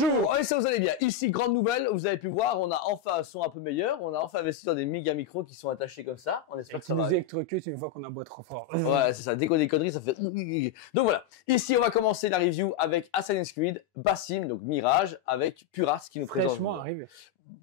Bonjour, ça vous allez bien. Ici, grande nouvelle, vous avez pu voir, on a enfin un son un peu meilleur, on a enfin investi dans des méga micros qui sont attachés comme ça. On espère que ça nous va. électrocute une fois qu'on a beau trop fort. Ouais, c'est ça, dès qu'on dit des conneries, ça fait... Donc voilà, ici on va commencer la review avec Assassin's Creed, Basim, donc Mirage, avec Puras qui nous présente. Fraîchement arrivé.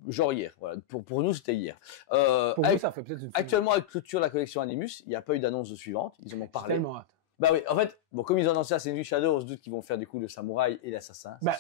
Genre hier, voilà. Pour nous c'était hier. Pour vous, ça fait peut-être une actuellement, avec clôture la collection Animus, il n'y a pas eu d'annonce de suivante, ils en ont parlé. Tellement hâte. Bah oui, en fait, bon, comme ils ont annoncé Assassin's Creed Shadow, on se doute qu'ils vont faire du coup le samouraï et l'assassin. Bah,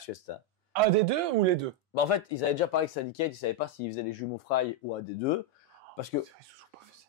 un des deux ou les deux? Bah en fait, ils avaient déjà parlé avec Syndicate, ils savaient pas s'ils faisaient les jumeaux Fry ou un des deux, parce que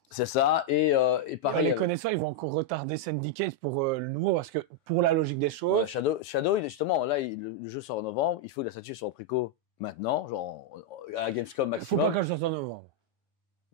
c'est ça. Et pareil. Les connaisseurs, ils vont encore retarder Syndicate pour le nouveau, parce que pour la logique des choses. Shadow, justement, là, le jeu sort en novembre, il faut que la statue soit en préco maintenant, genre à la Gamescom maximum. Faut pas qu'elle sorte en novembre.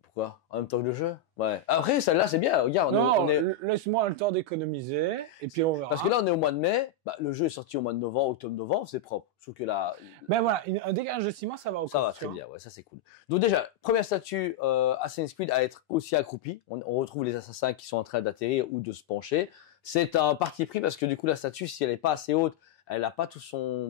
Pourquoi? En même temps que le jeu? Ouais. Après, celle-là, c'est bien. Regarde, non, laisse-moi le temps d'économiser, et puis on verra. Parce que là, on est au mois de mai. Bah, le jeu est sorti au mois de novembre, octobre-novembre, c'est propre. Sauf que là. Ben voilà, un dégage de 6 mois, ça va. Ça va très bien, ouais, ça c'est cool. Donc déjà, première statue Assassin's Creed à être aussi accroupie. On retrouve les assassins qui sont en train d'atterrir ou de se pencher. C'est un parti pris parce que du coup, la statue, si elle est pas assez haute, elle a pas tout son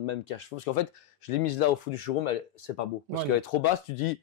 même cache-feu. Parce qu'en fait, je l'ai mise là au fond du showroom, c'est pas beau. Parce qu'elle est trop basse, tu dis.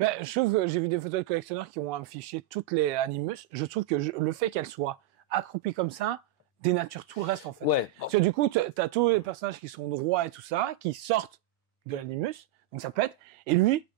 Ben, je trouve que j'ai vu des photos de collectionneurs qui ont affiché toutes les Animus. Je trouve que le fait qu'elles soient accroupies comme ça dénature tout le reste, en fait. Ouais. Parce que du coup, t'as tous les personnages qui sont droits et tout ça, qui sortent de l'Animus. Donc ça pète. Et lui,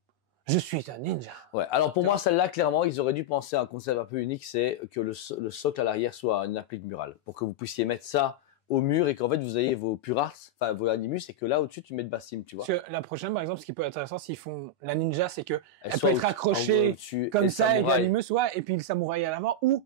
je suis un ninja. Ouais. Alors pour moi, celle-là, clairement, ils auraient dû penser à un concept un peu unique, c'est que le socle à l'arrière soit une applique murale. Pour que vous puissiez mettre ça au mur et qu'en fait vous ayez vos Puras, enfin vos Animus, et que là au-dessus tu mets de Basim, tu vois. Parce que la prochaine, par exemple, ce qui peut être intéressant s'ils font la ninja, c'est que elle peut être accrochée comme ça avec l'Animus, ouais, et puis le samouraï à l'avant, ou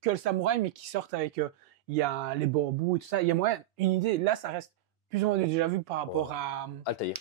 que le samouraï mais qui sorte avec il y a les bambous et tout ça. Il y a moyen, une idée. Là, ça reste plus ou moins déjà vu par rapport à Altaïr.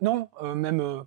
Non, même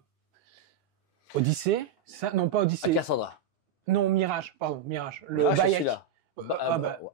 Odyssée, c'est ça? Non, pas Odyssée. À Cassandra. Non, Mirage, pardon, Mirage. Le Bayek.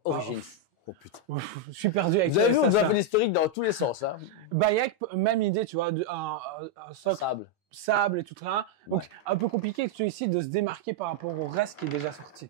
Origins. Oh putain. Je suis perdu avec ça. Vous avez vu, on nous a fait l'historique dans tous les sens, hein. Bayek, même idée, tu vois, un socle. Sable et tout ça. Donc, un peu compliqué que celui-ci de se démarquer par rapport au reste qui est déjà sorti.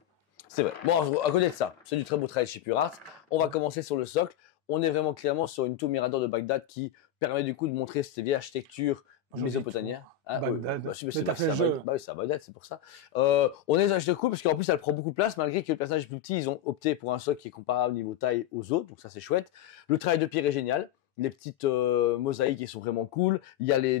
C'est vrai. Bon, à côté de ça, c'est du très beau travail chez Puras. On va commencer sur le socle. On est vraiment clairement sur une tour Mirador de Bagdad qui permet du coup de montrer cette vieille architecture mésopotamienne. Bagdad. Mais t'as fait le jeu. Bah oui, c'est à Bagdad, c'est pour ça. On est dans un cool parce qu'en plus elle prend beaucoup de place malgré que le personnage est plus petit. Ils ont opté pour un socle qui est comparable niveau taille aux autres, donc ça c'est chouette. Le travail de pierre est génial. Les petites mosaïques qui sont vraiment cool. Il y a les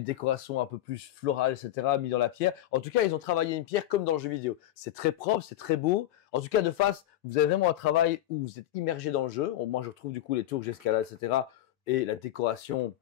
décorations un peu plus florales, etc. mis dans la pierre. En tout cas, ils ont travaillé une pierre comme dans le jeu vidéo. C'est très propre, c'est très beau. En tout cas, de face, vous avez vraiment un travail où vous êtes immergé dans le jeu. Moi, je retrouve du coup les tours que j'escalade, etc. Et la décoration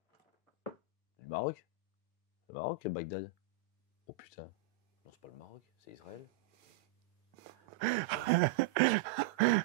du Maroc. Le Maroc, Bagdad. Oh putain. Non, c'est pas le Maroc, c'est Israël.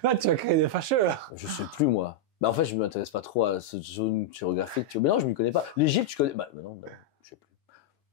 Là, tu vas créer des fâcheux, là. Je sais plus, moi. Bah, en fait, je m'intéresse pas trop à cette zone géographique. Mais non, je m'y connais pas. L'Égypte, je connais. Bah, non, je sais plus.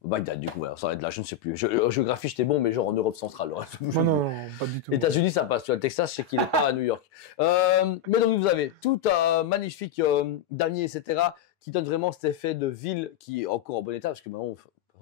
Bagdad, du coup, voilà, ça va être là, je ne sais plus. Géographie, j'étais bon, mais genre en Europe centrale. Non, pas du tout. États-Unis, ça passe. Tu vois, le Texas, je sais qu'il est pas à New York. Mais donc, vous avez tout un magnifique damier, etc., qui donne vraiment cet effet de ville qui est encore en bon état, parce que maintenant,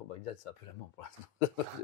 Bagdad, c'est un peu la mort pour l'instant.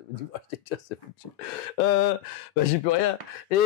Du coup, c'est foutu. Bah, j'y peux rien. Mais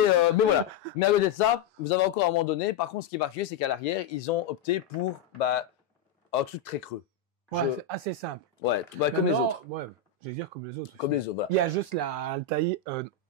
voilà. Mais à côté de ça, vous avez encore un moment donné. Par contre, ce qui est particulier, c'est qu'à l'arrière, ils ont opté pour un truc très creux. Ouais, c'est assez simple. Ouais, comme les autres. Ouais, je vais dire comme les autres. Comme les autres, voilà. Il y a juste la Altaïr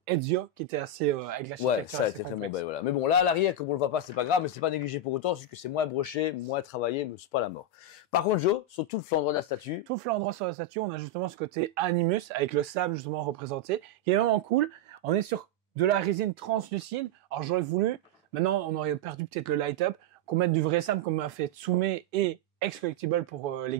Ezio qui était assez avec la ouais, ça a été vraiment belle, voilà. Mais bon, là, à l'arrière, comme on le voit pas, c'est pas grave, mais c'est pas négligé pour autant, c'est que c'est moins broché, moins travaillé, mais c'est pas la mort. Par contre, Joe, sur tout le flanc droit de la statue. Tout le flanc droit sur la statue, on a justement ce côté Animus avec le sable justement représenté, qui est vraiment cool. On est sur de la résine translucide. Alors j'aurais voulu, maintenant on aurait perdu peut-être le light up, qu'on mette du vrai sable comme a fait Tsume et Ex-Collectible pour les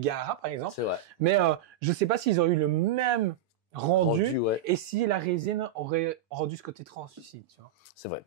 Gaara par exemple. C'est vrai. Mais je sais pas s'ils auraient eu le même rendu ouais. et si la résine aurait rendu ce côté translucide, tu vois. C'est vrai.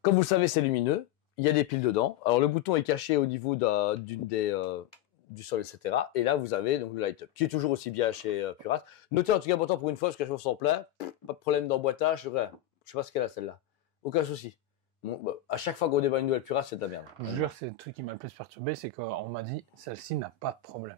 Comme vous le savez, c'est lumineux. Il y a des piles dedans. Alors le bouton est caché au niveau du sol, etc. Et là, vous avez donc le light-up, qui est toujours aussi bien chez Puras. Notez en tout cas important pour une fois, parce que je me sens plein, pas de problème d'emboîtage, je sais pas ce qu'elle a celle-là. Aucun souci. Bon, à chaque fois qu'on débat une nouvelle Puras, c'est de la merde. Je vous jure, c'est le truc qui m'a le plus perturbé, c'est qu'on m'a dit, celle-ci n'a pas de problème.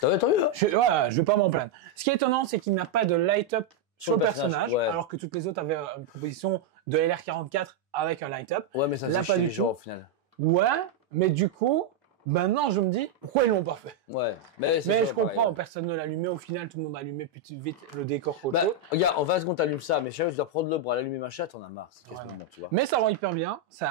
T'as vu, hein? Je vais pas m'en plaindre. Ce qui est étonnant, c'est qu'il n'a pas de light-up sur le personnage, alors que toutes les autres avaient une proposition de LR44 avec un light-up. Ouais, mais ça faisait chier les gens au final. Ouais, mais du coup, Maintenant, je me dis, pourquoi ils l'ont pas fait? Ouais, mais Mais je pareil, comprends, ouais. personne ne l'allumait. Au final, tout le monde allumait plus vite le décor qu'autre Bah, chose. regarde, en 20 secondes, t'allumes ça, mais chaque fois que tu dois prendre le bras, l'allumer machin, t'en as marre. C'est Ouais, quasiment, tu vois. Mais ça rend hyper bien. Ça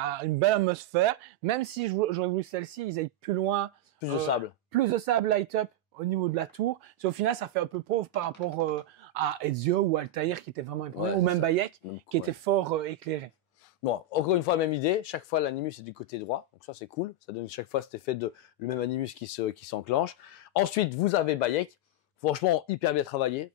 a une belle atmosphère. Même si j'aurais voulu celle-ci, ils aillent plus loin. Plus de sable. Plus de sable light up au niveau de la tour. Au final, ça fait un peu pauvre par rapport à Ezio ou Altair qui était vraiment épuré, Ouais, ou même ça. Bayek Donc, qui ouais. était fort éclairé. Bon, encore une fois, même idée. Chaque fois, l'animus est du côté droit. Donc ça, c'est cool. Ça donne chaque fois cet effet de le même animus qui s'enclenche. Ensuite, vous avez Bayek. Franchement, hyper bien travaillé.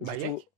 Bayek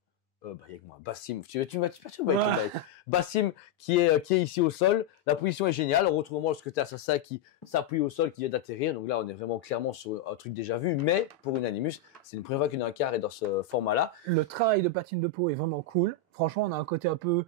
Bayek, moi. Bassim. Tu m'as Bayek. Bassim qui est ici au sol. La position est géniale. On retrouve vraiment le côté assassin qui s'appuie au sol, qui vient d'atterrir. Donc là, on est vraiment clairement sur un truc déjà vu. Mais pour une animus, c'est une première fois qu'une Inkar est dans ce format-là. Le travail de patine de peau est vraiment cool. Franchement, on a un côté un peu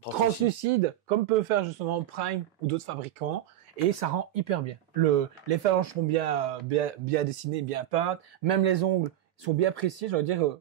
translucide, comme peut faire justement Prime ou d'autres fabricants, et ça rend hyper bien. Les phalanges sont bien dessinées, bien peintes, même les ongles sont bien précis. Je veux dire,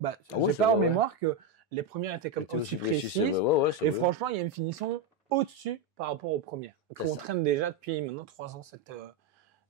j'ai pas en mémoire que les premières étaient comme aussi précises, et franchement, il y a une finition au-dessus par rapport aux premières. On traîne déjà depuis maintenant 3 ans cette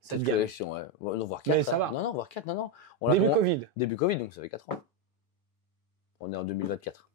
collection, ouais. Non, voire 4. Mais ça va. Non, voire 4, non. Début Covid. Début Covid, donc ça fait 4 ans. On est en 2024.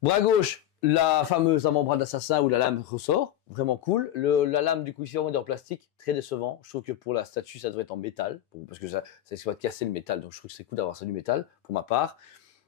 Bras gauche, la fameuse membrane d'assassin où la lame ressort, vraiment cool. La lame du coup ici est en plastique, très décevant. Je trouve que pour la statue ça devrait être en métal, parce que ça va casser le métal, donc je trouve que c'est cool d'avoir ça du métal pour ma part.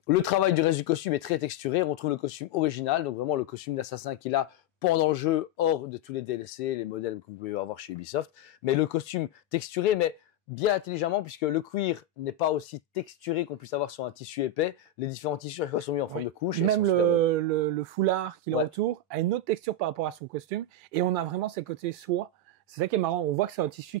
Le travail du reste du costume est très texturé, on retrouve le costume original, donc vraiment le costume d'assassin qu'il a pendant le jeu, hors de tous les DLC, les modèles que vous pouvez avoir chez Ubisoft. Mais le costume texturé, mais bien intelligemment, puisque le cuir n'est pas aussi texturé qu'on puisse avoir sur un tissu épais. Les différents tissus à chaque fois sont mis en forme de couche. Même le foulard qui l'entoure a une autre texture par rapport à son costume. Et on a vraiment ces côtés soie. C'est ça qui est marrant. On voit que c'est un tissu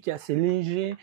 qui est assez léger,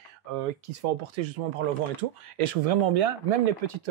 qui se fait emporter justement par le vent et tout. Et je trouve vraiment bien. Même les petites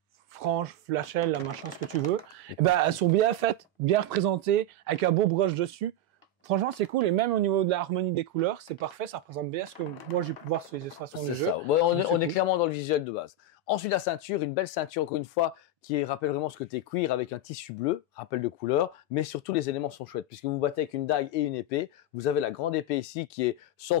franges, flashelles, la machin, ce que tu veux, elles sont bien faites, bien représentées, avec un beau brush dessus. Franchement, c'est cool. Et même au niveau de l'harmonie des couleurs, c'est parfait. Ça représente bien ce que moi j'ai pu voir sur les illustrations du jeu. Ouais, on est clairement dans le visuel de base. Ensuite, la ceinture, une belle ceinture, encore une fois, qui rappelle vraiment ce côté cuir avec un tissu bleu, rappel de couleur, mais surtout les éléments sont chouettes, puisque vous battez avec une dague et une épée. Vous avez la grande épée ici qui est sans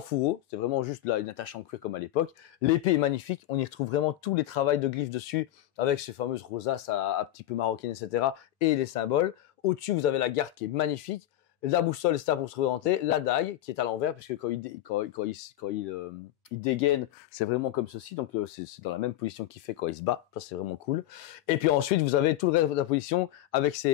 fourreau, c'est vraiment juste là, une attache en cuir comme à l'époque. L'épée est magnifique, on y retrouve vraiment tous les travails de glyphes dessus, avec ces fameuses rosaces à petit peu marocaines, etc. et les symboles. Au-dessus, vous avez la garde qui est magnifique. La boussole, c'est ça pour se orienter. La dague, qui est à l'envers, puisque quand il dégaine, c'est vraiment comme ceci. Donc, c'est dans la même position qu'il fait quand il se bat. Ça, c'est vraiment cool. Et puis ensuite, vous avez tout le reste de la position avec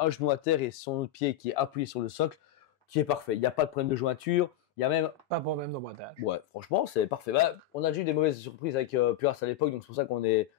un genou à terre et son autre pied qui est appuyé sur le socle, qui est parfait. Il n'y a pas de problème de jointure. Il y a même pas de problème d'emboîtage. Ouais, franchement, c'est parfait. On a déjà eu des mauvaises surprises avec Puras à l'époque, donc c'est pour ça qu'on est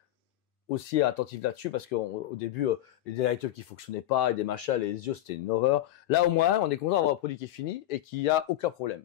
aussi attentif là-dessus, parce qu'au début, les light-up qui fonctionnaient pas et des machins, les yeux, c'était une horreur. Là, au moins, on est content d'avoir un produit qui est fini et qui a aucun problème.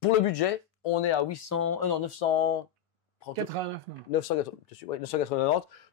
Pour le budget, on est à 989.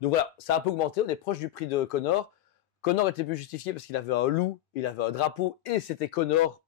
Donc voilà, ça a un peu augmenté. On est proche du prix de Connor. Connor était plus justifié parce qu'il avait un loup, il avait un drapeau et c'était Connor.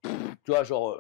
Tu vois, genre.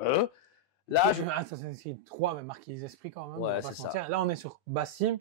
Là, Assassin's Creed 3 avait marqué les esprits quand même. Ouais, c'est ça. Là, on est sur Bassim.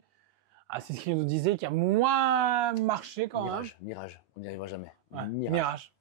Assassin's Creed nous disait qu'il y a moins marché quand même. Mirage, on n'y arrivera jamais. Ouais, Mirage.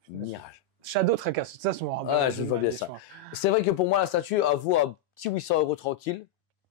Shadow Tracasse, ça, c'est mon rappel. Je vois bien ça. C'est vrai que pour moi, la statue, elle vaut un petit 800 € tranquille.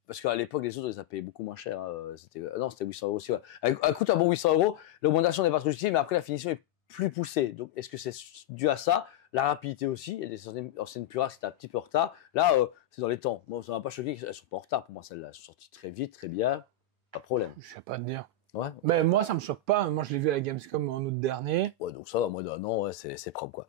Parce qu'à l'époque, les autres, ils a payé beaucoup moins cher. C'était 800 € aussi. Ouais. Elle coûte un bon 800 €. L'augmentation n'est pas trop justifiée, mais après, la finition est plus poussée. Donc, est-ce que c'est dû à ça? La rapidité aussi. Il y a des anciennes Puras qui étaient un petit peu en retard. Là, c'est dans les temps. Moi, ça m'a pas choqué qu'elles ne sont pas en retard. Pour moi, celles-là, elles sont sorties très vite, très bien. Pas de problème. Je sais pas te dire. Ouais. Mais moi, ça me choque pas. Moi, je l'ai vu à la Gamescom en août dernier. Ouais, donc ça, dans moins d'un an, ouais, c'est propre, quoi.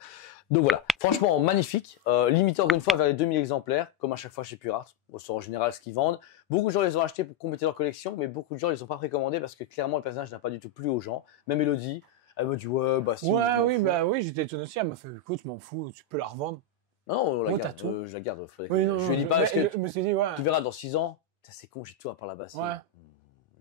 Donc voilà. Franchement, magnifique. Limité encore une fois vers les 2000 exemplaires, comme à chaque fois chez Purart. C'est en général ce qu'ils vendent. Beaucoup de gens les ont achetés pour compléter leur collection, mais beaucoup de gens les ont pas précommandés parce que clairement, le personnage n'a pas du tout plu aux gens. Même Elodie, elle me dit, ouais, bah si. Oui, j'étais étonné aussi. Elle m'a fait, écoute, je m'en fous, tu peux la revendre. Non, on la garde. Je la garde. Oui, non, je lui dis pas parce que je me suis dit, ouais. Tu verras dans 6 ans. C'est con, j'ai tout à part là-bas. Ouais.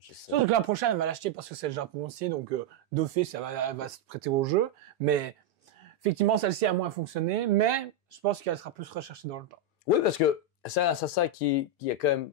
Surtout que la prochaine, elle va l'acheter parce que c'est le Japon aussi, donc d'office, elle va se prêter au jeu. Mais effectivement, celle-ci a moins fonctionné, mais je pense qu'elle sera plus recherchée dans le temps. Oui, parce que c'est un assassin qui a quand même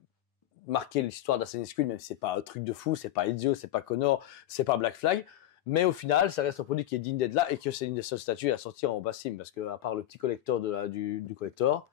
marqué l'histoire d'Assassin's Creed, même si c'est pas un truc de fou, c'est pas Ezio, c'est pas Connor, c'est pas Black Flag. Mais au final, ça reste un produit qui est digne d'être là et que c'est une des seules statues à sortir en Bassim, parce que à part le petit collector du collector,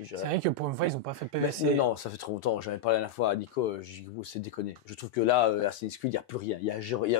Je- C'est vrai que pour une fois, ils n'ont pas fait de PVC. Non, ça fait trop longtemps. J'avais parlé la dernière fois à Nico, j'ai dit, oh, c'est déconné. Je trouve que là, Assassin's Creed, il n'y a plus rien.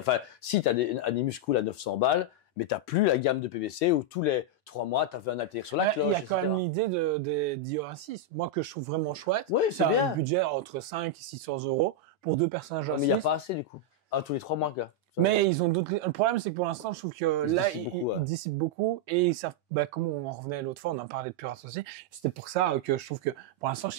Enfin, si tu as des Animus Cool à 900 balles, mais tu n'as plus la gamme de PVC où tous les 3 mois, tu as fait un alter sur la cloche. Il y a quand etc. même l'idée d'IO6, moi que je trouve vraiment chouette. Oui, c'est bien. un budget entre 5 et 600 euros pour 2 personnages Mais il n'y a pas assez du coup. Ah, tous les 3 mois, gars. Mais ils ont d'autres. Le problème, c'est que pour l'instant, je trouve que Ils là, dissipent beaucoup, ouais. ils dissipent beaucoup et ils savent. Bah, comme on en revenait l'autre fois, on en parlait de Pirates aussi. C'était pour ça que je trouve que pour l'instant, je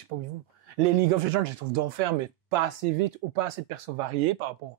sais pas où ils vont. Les League of Legends, je les trouve d'enfer, mais pas assez vite ou pas assez de persos variés par rapport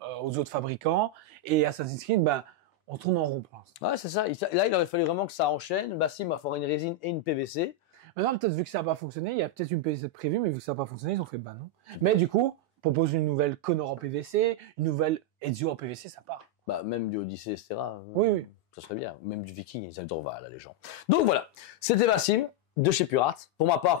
aux autres fabricants. Et Assassin's Creed, bah, on tourne en rond pour l'instant. Ouais, c'est ça. Là, il aurait fallu vraiment que ça enchaîne. Bassim va faire une résine et une PVC. Maintenant, peut-être vu que ça n'a pas fonctionné, il y a peut-être une PVC prévue, mais vu que ça n'a pas fonctionné, ils ont fait bah non. Mais du coup, propose une nouvelle Connor en PVC, une nouvelle Ezio en PVC, ça part. Bah, même du Odyssey, etc. Oui, oui. Ça serait bien. Même du Viking, ils adorent là, les gens. Donc voilà, c'était Bassim de chez Purart. Pour ma part,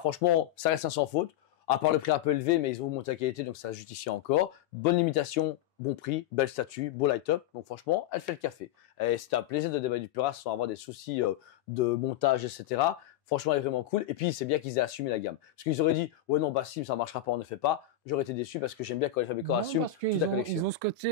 franchement, ça reste un sans faute. À part le prix un peu élevé, mais ils ont monté la qualité, donc ça justifie encore. Bonne limitation, bon prix, bel statut, beau light-up. Donc franchement, elle fait le café. Et c'était un plaisir de débattre du Purart sans avoir des soucis de montage, etc. Franchement, elle est vraiment cool. Et puis, c'est bien qu'ils aient assumé la gamme. Parce qu'ils auraient dit, ouais, non, Bassim, ça ne marchera pas, on ne fait pas. J'aurais été déçu parce que j'aime bien quand les fabricants assument parce toute qu'ils la ont, collection. ils ont ce côté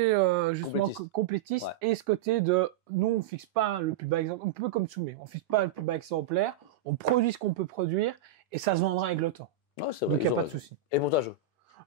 justement Complétiste. complétiste Ouais. et ce côté de nous on fixe pas le plus bas exemplaire, un peu comme Tsumé, on fixe pas le plus bas exemplaire, on produit ce qu'on peut produire et ça se vendra avec le temps. Ouais, c'est vrai, Donc il n'y ils a ont pas de raison. souci. Et pour toi, Jo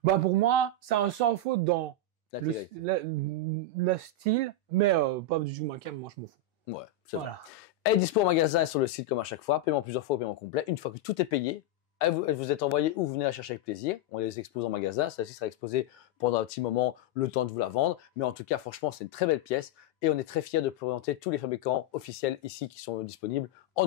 Bah pour moi, c'est un sans faute dans l'intégralité. le style, mais pas du tout manquable, moi je m'en fous. Ouais, c'est vrai. Voilà. Elle est dispo au magasin et sur le site comme à chaque fois. Paiement plusieurs fois ou paiement complet. Une fois que tout est payé, elle vous est envoyée ou vous venez la chercher avec plaisir. On les expose en magasin. Celle-ci sera exposée pendant un petit moment, le temps de vous la vendre. Mais en tout cas, franchement, c'est une très belle pièce et on est très fiers de présenter tous les fabricants officiels ici qui sont disponibles en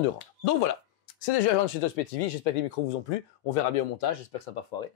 Europe. Donc voilà, c'est déjà Jean de chez Tospé TV. J'espère que les micros vous ont plu. On verra bien au montage. J'espère que ça n'a pas foiré.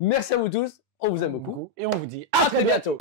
Merci à vous tous. On vous aime beaucoup. Et on vous dit À très bientôt.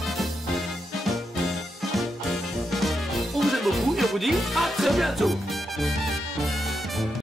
On vous aime beaucoup et on vous dit à très bientôt.